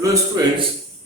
Hello students,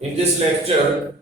in this lecture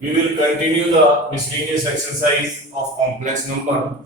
we will continue the miscellaneous exercise of complex number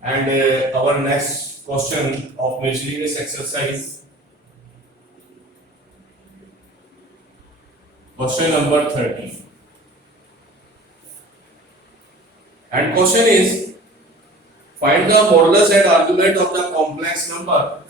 and our next question of miscellaneous exercise, question number 30, and question is find the modulus and argument of the complex number.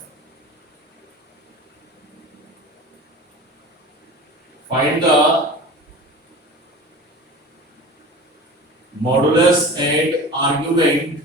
Find the modulus and argument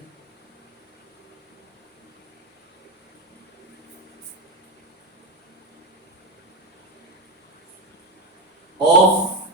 of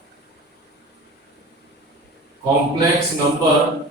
complex number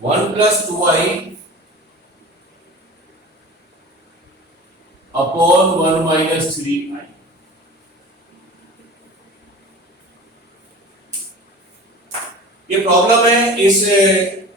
1 plus 2i upon 1 minus 3i. ये problem है, इस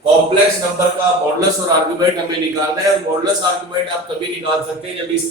complex number का modulus और argument हमें निकालना है। और modulus argument आप तभी निकाल सकते हैं जब इस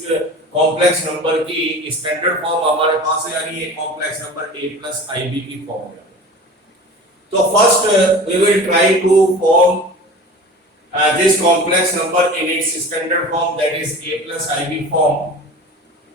कॉम्प्लेक्स नंबर की स्टैंडर्ड फॉर्म हमारे पास है, यानी ये complex number a plus ib की फॉर्म है। तो first we will try to form this complex number in its standard form, that is a plus ib form।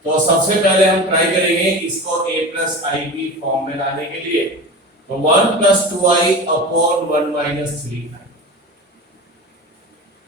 तो सबसे पहले हम ट्राई करेंगे इसको a plus ib फॉर्म में लाने के लिए। तो 1 plus 2i upon 1 minus 3i।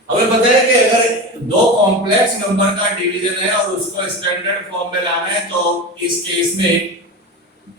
हमें पता है कि अगर दो कॉम्प्लेक्स नंबर का डिवीजन है और उसको स्टैंडर्ड फॉर्म में लाना है, तो इस केस में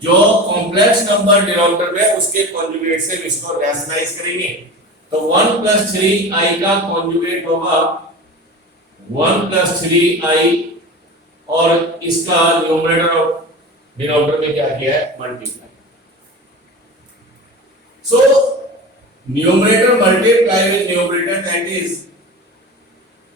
जो कॉम्प्लेक्स नंबर डिनोमिनेटर में उसके कॉन्जुगेट से इसको रैशनलाइज करेंगे। तो 1 plus 3i का कॉन्जुगेट होगा 1 plus 3i और इसका न्यूमरेटर और डिनोमिनेटर में क्या किया है, multiply. So numerator multiply with numerator, that is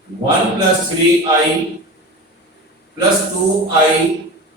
1 plus 3i plus 2i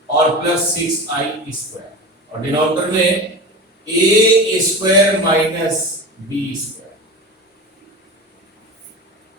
और plus 6i स्क्वायर, और डिनोमिनेटर में a square minus b square.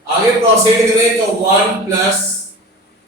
आगे प्रोसीड करें तो 1 plus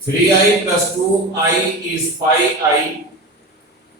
3i plus 2i is 5i,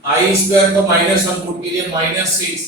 i square को माइनस 1 पुट कीजिए, minus 6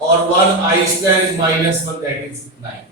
और 1i square is minus 1, that is 9।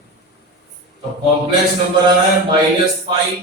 तो कॉम्प्लेक्स नंबर आ रहा है माइनस 5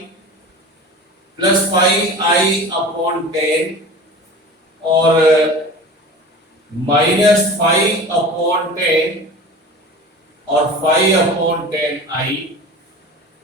प्लस 5i अपॉन 10 और माइनस 5 अपॉन 10 और 5 upon 10i,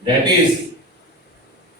that is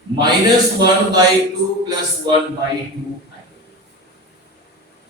minus 1 by 2 plus 1 by 2i।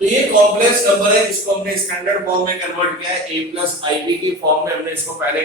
तो ये कॉम्प्लेक्स नंबर है जिसको हमने स्टैंडर्ड फॉर्म में कन्वर्ट किया है, a plus ib की फॉर्म में हमने इसको पहले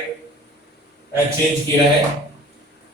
चेंज किया है।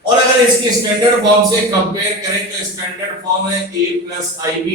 और अगर इसकी स्टैंडर्ड फॉर्म से कंपेयर करें तो स्टैंडर्ड फॉर्म है a plus ib।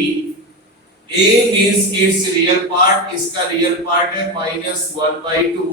a means its real part, इसका रियल पार्ट है minus 1 by 2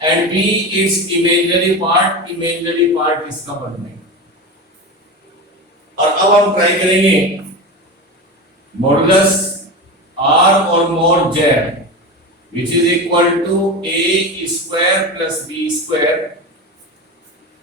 and b its imaginary part इसका 1 है। और अब हम ट्राई करेंगे मॉडुलस r और mod z which is equal to a square plus b square,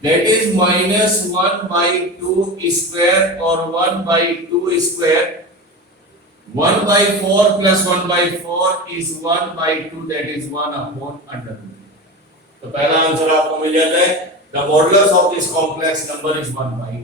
that is minus 1 by 2 square और 1 by 2 square, 1 by 4 plus 1 by 4 is 1 by 2, that is 1 upon under root। तो पहला answer आपको मिल जाता है, the modulus of this complex number is 1 by 2।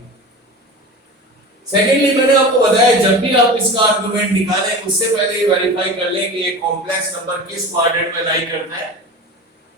Secondly मैंने आपको बताया जब भी आप इसका आर्गुमेंट निकालें उससे पहले ये वेरीफाई कर लें कि ये कॉम्प्लेक्स नंबर किस क्वाड्रेंट में लाई करता है,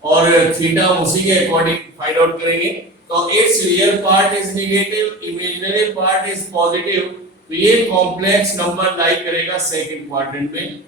और थीटा उसी के अकॉर्डिंग फाइंड आउट करेंगे। तो it's real part is negative, imaginary part is positive, तो ये कॉम्प्लेक्स नंबर लाई करेगा सेकंड क्वाड्रेंट में,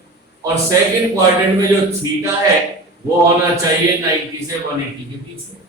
और सेकंड क्वाड्रेंट में जो थीटा है वो होना चाहिए 90 से 180 के बीच में।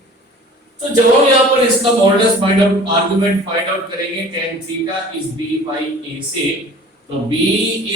तो जब हम यहाँ पर इसका modulus find out, argument find out करेंगे tan theta is b by a से, तो b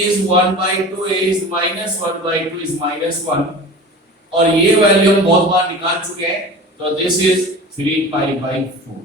is 1 by 2, a is minus 1 by 2 is minus 1, और ये वैल्यू हम बहुत बार निकाल चुके हैं, तो दिस इज 3 pi by 4।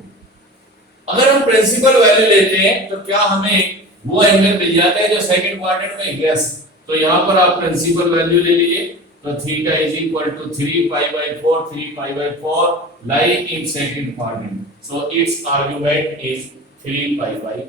अगर हम प्रिंसिपल वैल्यू लेते हैं तो क्या हमें वो एंगल मिल जाता है जो सेकंड क्वाड्रेंट में? यस। तो यहाँ पर आप प्रिंसिपल वैल्यू ले लीजिए, तो theta is equal to 3 pi by 4, 3 pi by 4 lying in second quadrant. So its argument is 3 pi by 4.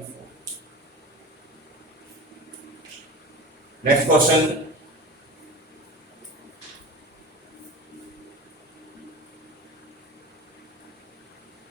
Next question.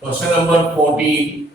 Question number 14.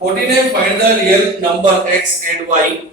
14 है, find the real number x and y.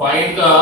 Find the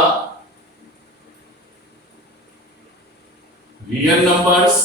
real numbers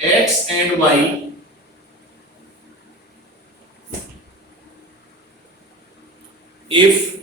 x and y if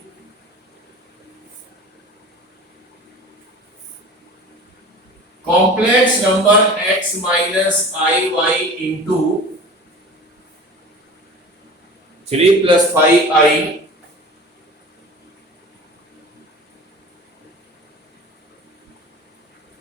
complex number x minus iy into 3 plus 5i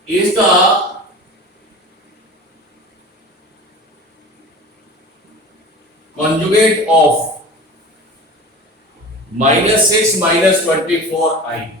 is the conjugate of minus 6 minus 24i.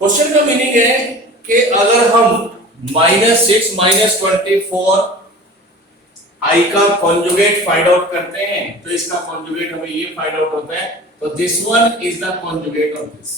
Question का meaning है कि अगर हम -6 -24 i का conjugate find out करते हैं तो इसका कॉन्जुगेट हमें ये फाइंड आउट होता है, तो this one is the conjugate of this.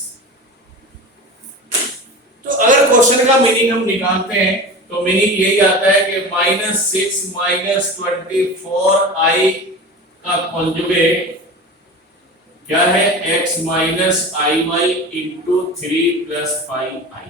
तो अगर क्वेश्चन का मीनिंग हम निकालते हैं तो मीनिंग यही आता है कि -6 -24i का कॉन्जुगेट क्या है, x minus iy into 3 plus 5i,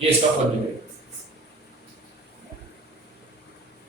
ये इसका कॉन्जुगेट।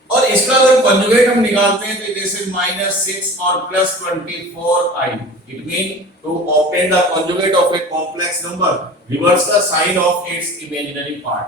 और इसका अगर कॉन्जुगेट हम निकालते हैं तो दिस इज -6 और plus 24i। It mean to obtain the conjugate of a complex number, reverse the sign of its imaginary part.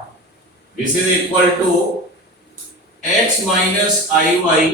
This is equal to x minus iy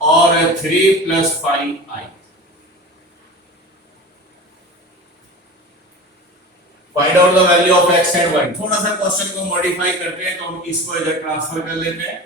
और 3 plus 5i। Find out the value of x and y। थोड़ा सा question को modify करते हैं तो हम इसको इधर ट्रांसफर कर लेते हैं।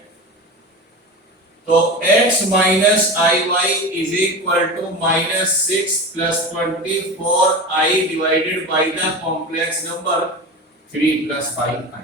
तो x minus iy is equal to -6 plus 24i divided by the complex number 3 plus 5i।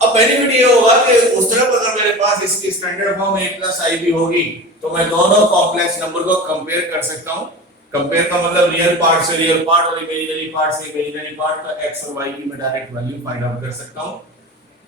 अब बेनिफिट ये होगा कि उस तरफ अगर मेरे पास इसकी standard form a plus i भी होगी तो मैं दोनों कॉम्प्लेक्स नंबर को कंपेयर कर सकता हूं। कंपेयर का मतलब रियल पार्ट से रियल पार्ट और इमेजिनरी पार्ट से इमेजिनरी पार्ट, तो x और y की मैं डायरेक्ट वैल्यू फाइंड आउट कर सकता हूं।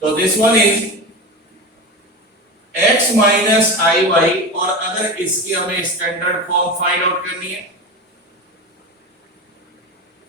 तो this one is x minus iy, और अगर इसकी हमें स्टैंडर्ड फॉर्म फाइंड आउट करनी है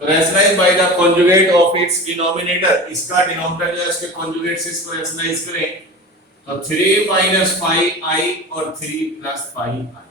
तो rationalise by the conjugate of its denominator. इसका डिनोमिनेटर जो है इसके कॉन्जुगेट से इसको रैशनलाइज करें तो 3 माइनस 5i और 3 प्लस 5i।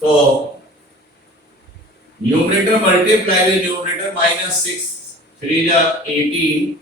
तो न्यूमरेटर मल्टीप्लाई विद न्यूमरेटर, -6 3 जा 18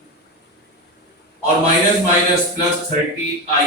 और minus minus plus 30i,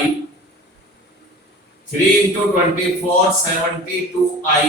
3 into 24 72i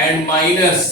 and minus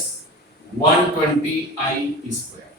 120i square,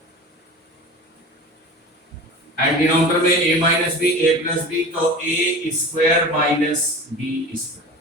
and denominator में a minus b a plus b, तो a square minus b square।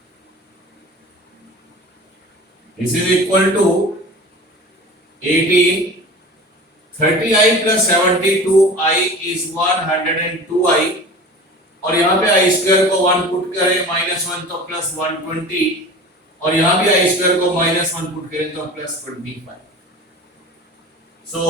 This is equal to 18, 30i plus 72i is 102i, और यहाँ पे i square को 1 put करें -1 तो plus 120, और यहाँ भी i स्क्वायर को -1 पुट करें तो प्लस 25। So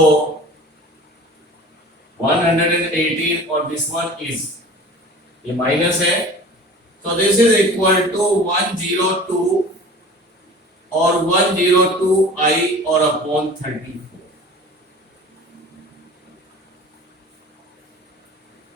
118 और दिस वन इज ये माइनस है, तो दिस इज इक्वल टू 102 और 102i और अपॉन 34।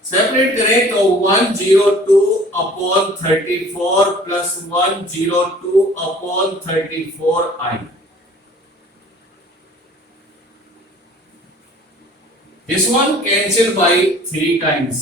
सेपरेट करें तो 102 upon 34 plus 102 upon 34i। This one cancel by 3 times.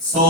So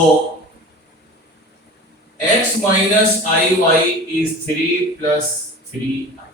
x minus iy is 3 plus 3i।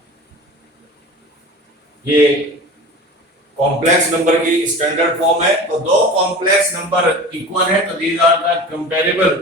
ये कॉम्प्लेक्स नंबर की स्टैंडर्ड फॉर्म है। तो दो कॉम्प्लेक्स नंबर इक्वल है तो these are the comparable.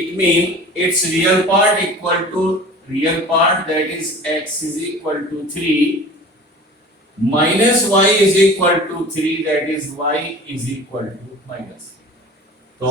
It mean its real part equal to real part, that is x is equal to 3 minus y is equal to 3, that is y is equal to minus 3। So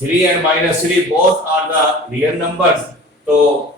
3 and minus 3 both are the real numbers, so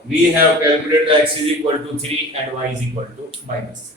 we have calculated x is equal to 3 and y is equal to minus 3।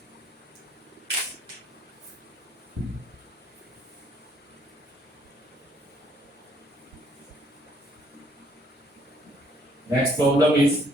Next problem is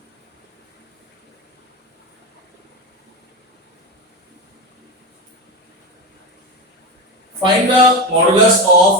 find the modulus of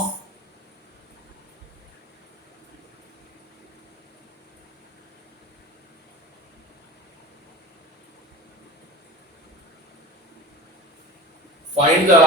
find the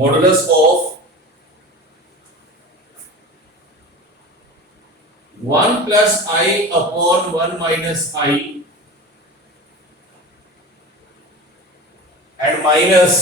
modulus of 1 plus I upon 1 minus I and minus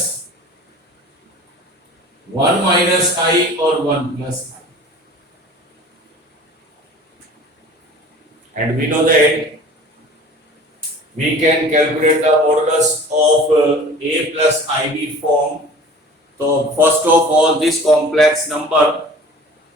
1 minus I or 1 plus I, and we know that we can calculate the modulus of a plus ib form। So first of all this complex number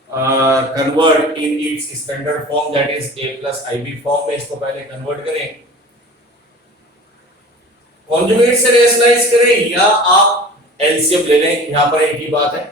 convert in its standard form, that is a plus ib form में इसको पहले convert करें, conjugate से rationalise करें या आप LCM ले लें। यहाँ पर एक ही बात है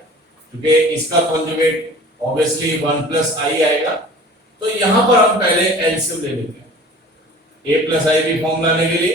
क्योंकि इसका कॉन्जुगेट ऑब्वियसली 1 प्लस आई आएगा, तो यहाँ पर हम पहले एलसीएम ले लेते हैं। a प्लस आई भी फॉर्म लाने के लिए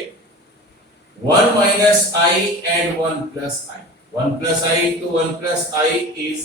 1 minus i and 1 plus i, 1 plus i into 1 plus i is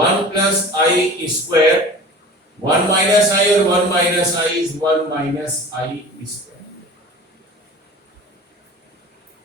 1 plus i square, 1 minus i और 1 minus i is 1 minus i square.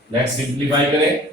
Let's simplify करें।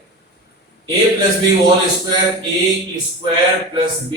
a plus b whole square, a square plus b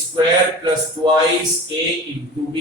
square plus twice a into b,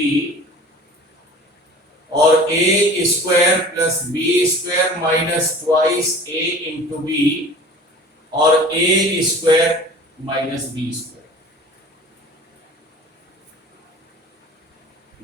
और a square plus b square minus twice a into b, और a square minus b square.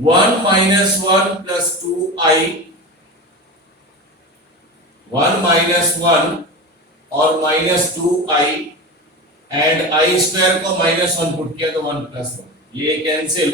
1 minus 1 plus 2i, 1 minus 1 और minus 2i, and I square को minus 1 put किया तो 1 plus 1, ये cancel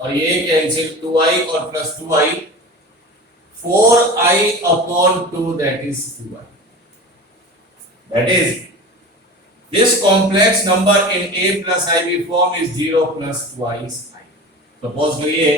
और ये cancel, 2i और plus 2i, 4i upon 2 that is 2i। That is this complex number in a plus ib form is 0 plus twice i। Suppose करिए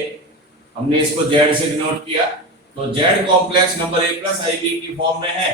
हमने इसको z से डिनोट किया, तो z complex number a plus ib की form में है,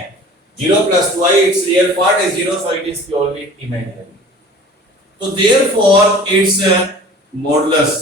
0 plus 2i, its real part is 0, so it is purely imaginary। So therefore its modulus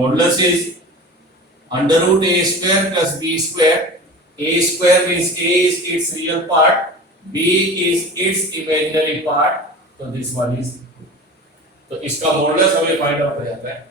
modulus is under root a square plus b square। a square means a is its real part, b is its imaginary part, so this one is, तो इसका modulus हमें find out हो जाता है।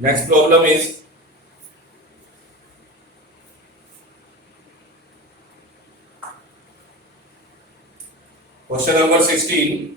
Next problem is question number 16।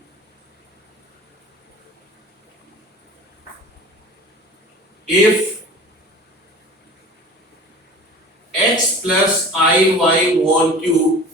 If x plus iy whole cube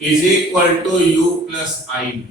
is equal to u plus ib,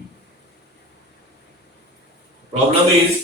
problem is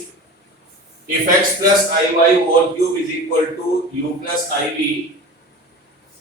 if x plus iy whole cube is equal to u plus ib,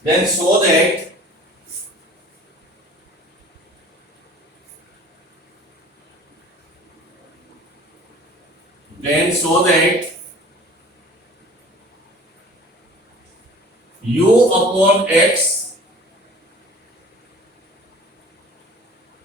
then so that u upon x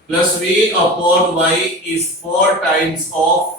plus v upon y is 4 times of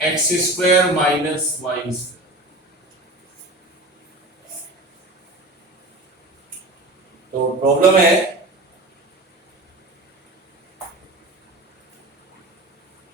x square minus y square। तो problem है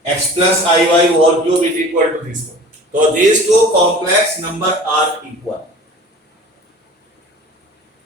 x plus iy whole cube is equal to this one. So these two complex number are equal.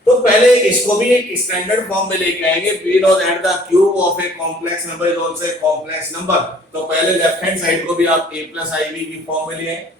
तो पहले इसको भी एक standard form में लेके आएंगे. we know that the cube of a complex number is also a complex number. तो पहले लेफ्ट हैंड साइड को भी आप a plus iv की फॉर्म में ले आए.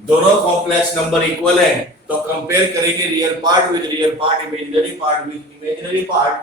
दोनों कॉम्प्लेक्स नंबर इक्वल हैं तो कंपेयर करेंगे real part with real part, imaginary part with imaginary part,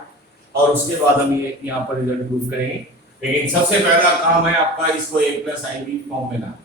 और उसके बाद हम ये यहाँ पर रिजल्ट प्रूव करेंगे. लेकिन सबसे पहला काम है आपका इसको a plus iv फॉर्म में लाना.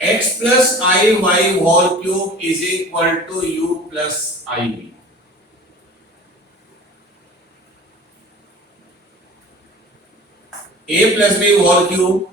x plus iy whole cube is equal to u plus iv. a plus b whole cube,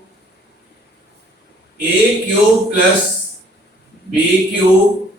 a cube plus b cube,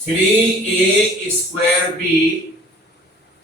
3a square b,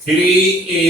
3a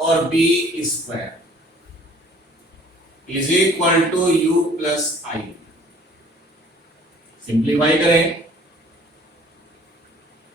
और b square is equal to u plus I. Simplify करें.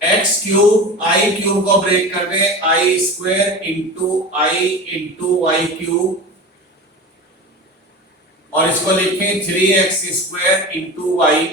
x cube i cube को break कर दें, i square into i into y cube, और इसको लिखें 3x square into y,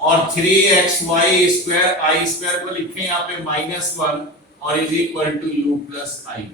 और 3xy square i square को लिखें यहाँ पे -1 और is equal to u plus i.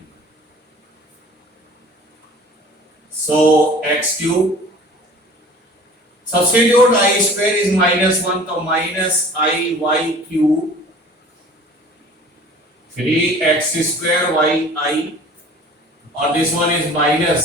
So x cube, substitute I square is -1 तो minus iy cube, 3x square yi, और this one is minus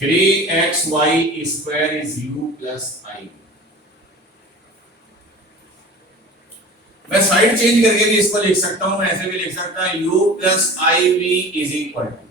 3xy square is u plus I. मैं side change करके भी इसको लिख सकता हूं, मैं ऐसे भी लिख सकता हूं u plus iv is equal to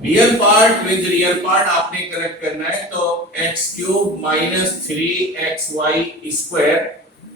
real part with real part आपने करेक्ट करना है. तो x cube minus 3xy square,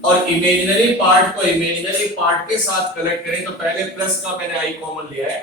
और इमेजिनरी पार्ट को इमेजिनरी पार्ट के साथ कलेक्ट करें तो पहले प्लस का मैंने i कॉमन लिया है,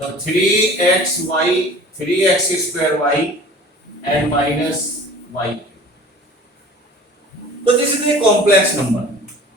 तो 3x square y and minus y. तो this is a complex number.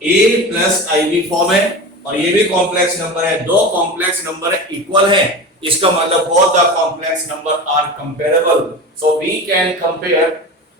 a plus iv form है और ये भी कॉम्प्लेक्स नंबर है. दो कॉम्प्लेक्स नंबर है इक्वल है, इसका मतलब both the complex number are comparable, so we can compare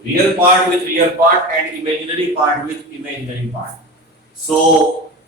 real part with real part and imaginary part with imaginary part. So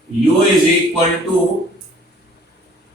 u is equal to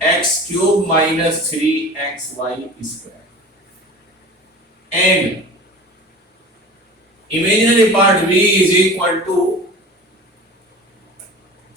x cube minus 3xy square, and imaginary part v is equal to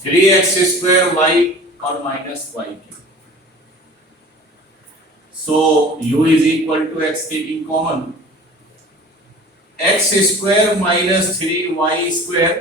3x square y और minus y cube. So u is equal to x taking common, x square minus 3y square,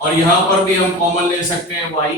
और यहां पर भी हम common ले सकते हैं y,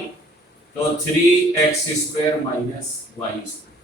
तो 3x square minus y square.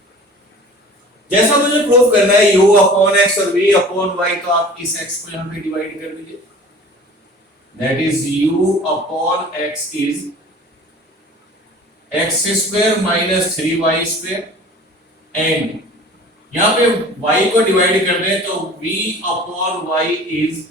जैसा मुझे प्रूव करना है u अपॉन x और v अपॉन y, तो आप इस x को यहां पे डिवाइड कर दीजिए. That is u upon x is x square minus 3y square, and यहाँ पे y को डिवाइड कर दें तो v upon y is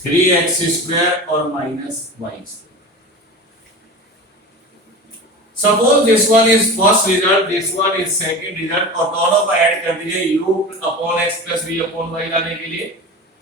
3x square और minus y square. Suppose this one is first result, this one is second result, और दोनों को ऐड कर दीजिए u upon x plus v upon y लाने के लिए.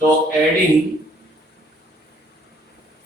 तो adding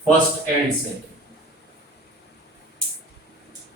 first and second,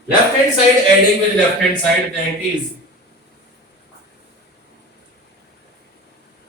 left hand side adding with left hand side, that is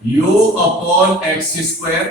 u upon x square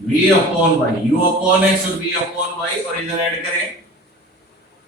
v upon y, u upon x और v upon y, और इधर add करें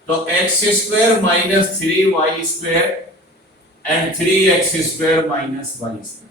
तो x square minus 3y square and 3x square minus y square.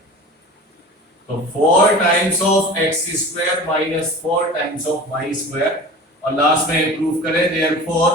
तो 4 times of x square minus 4 times of y square, और last में proof करें therefore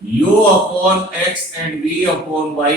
u upon x and v upon y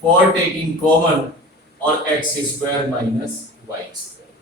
for taking common, और x square minus y square.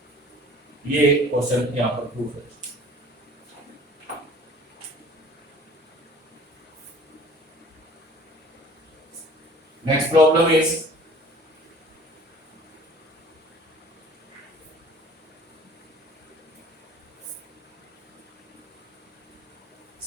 ये question यहाँ पर proof है. Next problem is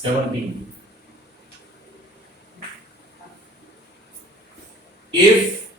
17. If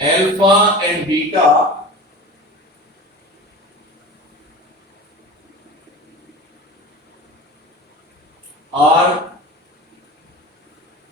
alpha and beta are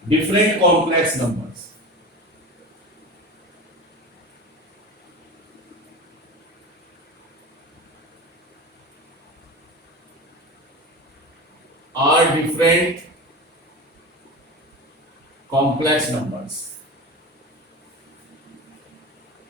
different complex numbers,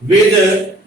with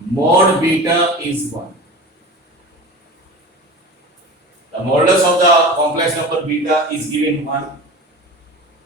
mod beta is 1. The modulus of the complex number beta is given 1.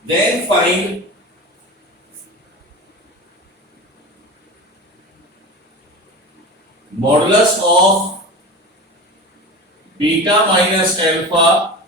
Then find modulus of beta minus alpha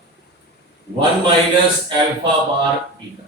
1 minus alpha bar beta.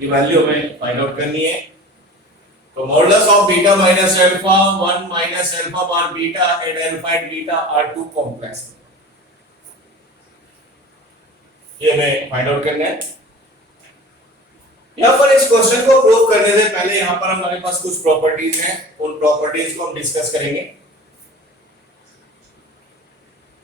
ये value हमें find out करनी है. तो modulus of beta minus alpha 1 minus alpha bar beta and alpha and beta are two complex. ये हमें find out करना है. यहाँ पर इस क्वेश्चन को प्रूव करने से पहले यहाँ पर हमारे पास कुछ प्रॉपर्टीज हैं, उन प्रॉपर्टीज को हम डिस्कस करेंगे.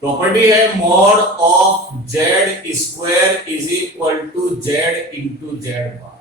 प्रॉपर्टी है mod of z square is equal to z into z bar.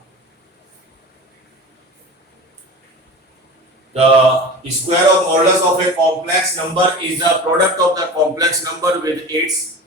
The square of modulus of a complex number is the product of the complex number with its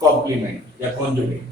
complement या conjugate.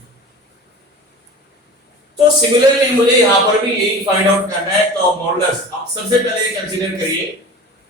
तो similarly मुझे यहाँ पर भी यही find out करना है. तो मॉडुलस आप सबसे पहले कंसीडर करिए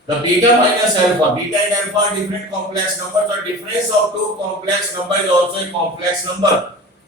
the beta minus alpha. Beta and alpha are different complex numbers. The difference of two complex number is also a complex number.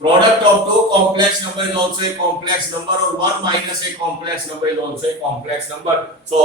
Product of two complex number is also a complex number, or one minus a complex number is also a complex number. So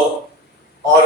और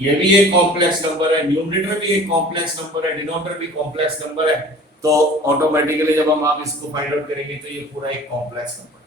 ये भी एक complex number है, numerator भी एक complex number है, denominator भी complex number है. तो ऑटोमेटिकली जब हम आप इसको फाइंड आउट करेंगे तो ये पूरा एक कॉम्प्लेक्स नंबर है.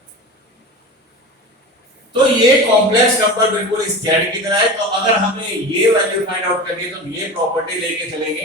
तो ये कॉम्प्लेक्स नंबर बिल्कुल इस z की तरह है. तो अगर हमें ये वैल्यू फाइंड आउट करनी है तो ये प्रॉपर्टी लेके चलेंगे.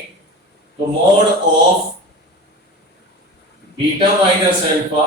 तो mode of beta minus alpha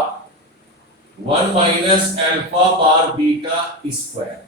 1 minus alpha bar beta square.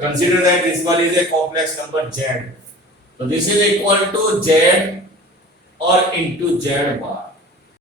Consider that this one is a complex number z. So this is equal to z or into z bar.